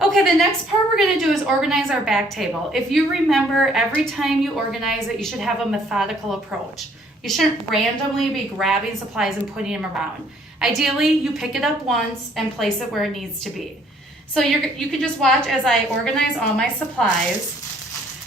Okay, the next part we're going to do is organize our back table. If you remember, every time you organize it, you should have a methodical approach. You shouldn't randomly be grabbing supplies and putting them around. Ideally, you pick it up once and place it where it needs to be. So you can just watch as I organize all my supplies.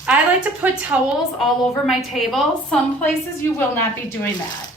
I like to put towels all over my table. Some places you will not be doing that.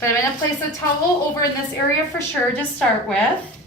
But I'm going to place a towel over in this area for sure to start with.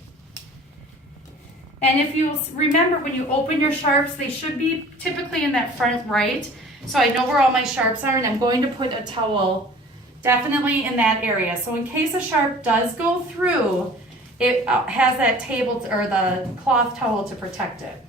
And if you remember, when you open your sharps, they should be typically in that front right. So I know where all my sharps are, and I'm going to put a towel definitely in that area. So in case a sharp does go through, it has that table or the cloth towel to protect it.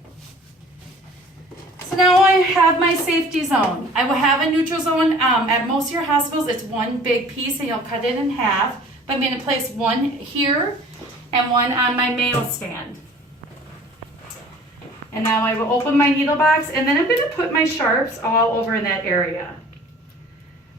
So now I have my safety zone. I will have a neutral zone. At most of your hospitals, it's one big piece and you'll cut it in half. But I'm going to place one here and one on my mail stand. And now I will open my needle box, and then I'm going to put my sharps all over in that area.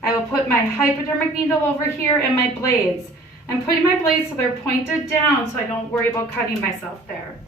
I will put my hypodermic needle over here and my blades. I'm putting my blades so they're pointed down so I don't worry about cutting myself there.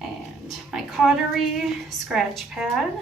And my cautery scratch pad.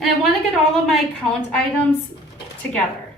And I want to get all of my count items together,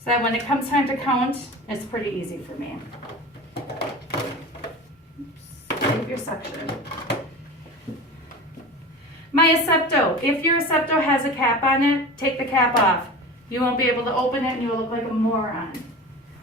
so that when it comes time to count, it's pretty easy for me. Oops, save your section. My Asepto. If your Asepto has a cap on it, take the cap off. You won't be able to open it and you will look like a moron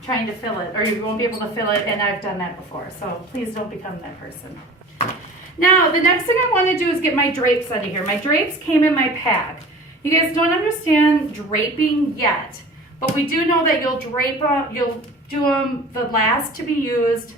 trying to fill it, or you won't be able to fill it, and I've done that before, so please don't become that person. Now, the next thing I want to do is get my drapes out of here. My drapes came in my pack. You guys don't understand draping yet, but we do know that you'll do them the last to be used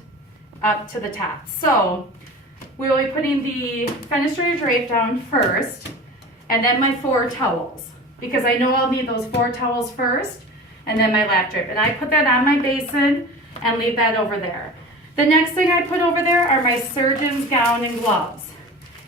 up to the top. So we will be putting the fenestrator drape down first, and then my 4 towels, because I know I'll need those 4 towels first, and then my lap drape. And I put that on my basin and leave that over there. The next thing I put over there are my surgeon's gown and gloves.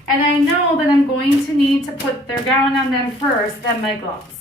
And I know that I'm going to need to put their gown on them first, then my gloves.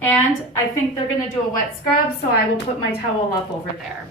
And I think they're gonna do a wet scrub, so I will put my towel up over there.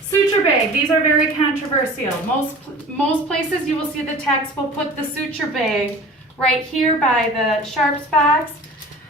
Suture bag, these are very controversial. Most places you will see the text will put the suture bag right here by the sharps box,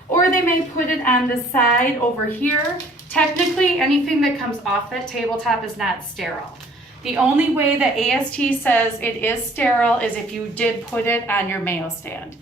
or they may put it on the side over here. Technically, anything that comes off that tabletop is not sterile. The only way that AST says it is sterile is if you did put it on your mayo stand.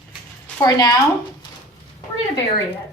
For now, we're gonna bury it.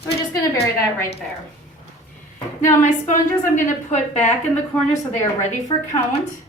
So we're just gonna bury that right there. Now my sponges I'm gonna put back in the corner so they are ready for count.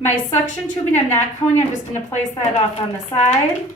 My suction tubing I'm not counting, I'm just gonna place that off on the side.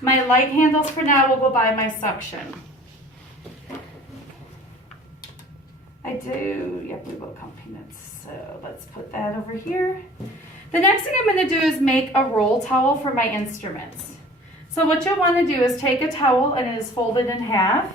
My light handles for now will go by my suction. We will count peanuts. So let's put that over here. The next thing I'm gonna do is make a roll towel for my instruments. So what you'll wanna do is take a towel and it is folded in half,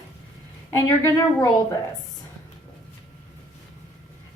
and you're gonna roll this.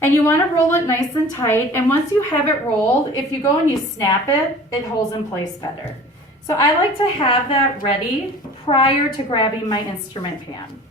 And you wanna roll it nice and tight, and once you have it rolled, if you go and you snap it, it holds in place better. So I like to have that ready prior to grabbing my instrument pan.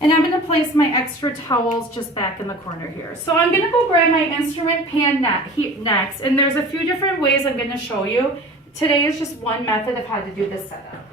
And I'm gonna place my extra towels just back in the corner here. So I'm gonna go grab my instrument pan next, and there's a few different ways I'm gonna show you. Today is just one method of how to do this setup.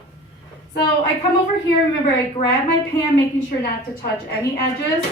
So I come over here, remember I grab my pan, making sure not to touch any edges,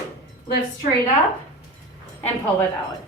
lift straight up, and pull it out.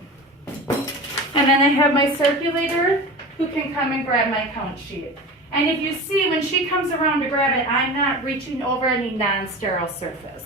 And then I have my circulator who can come and grab my count sheet. And if you see, when she comes around to grab it, I'm not reaching over any non-sterile surface.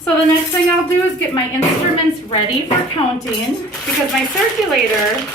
So the next thing I'll do is get my instruments ready for counting, because my circulator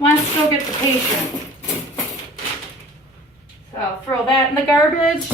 wants to go get the patient. So I'll throw that in the garbage.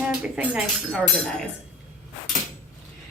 Everything nice and organized.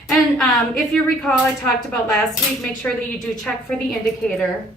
And if you recall, I talked about last week, make sure that you do check for the indicator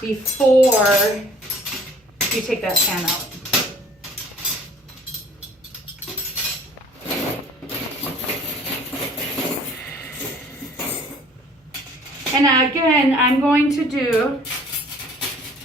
before you take that pan out. And again, I'm going to do,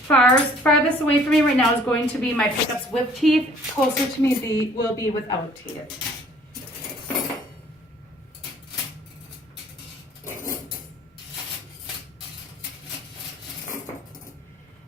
farthest away from me right now is going to be my pickups with teeth. Closer to me will be without teeth.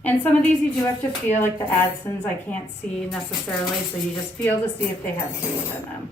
And some of these you do have to feel, like the Adsons I can't see necessarily, so you just feel to see if they have tooth in them.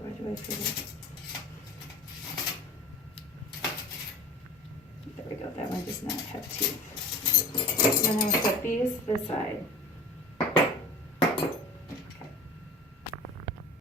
Where do I feel it? There we go, that one does not have teeth. And then I'm gonna put these this side.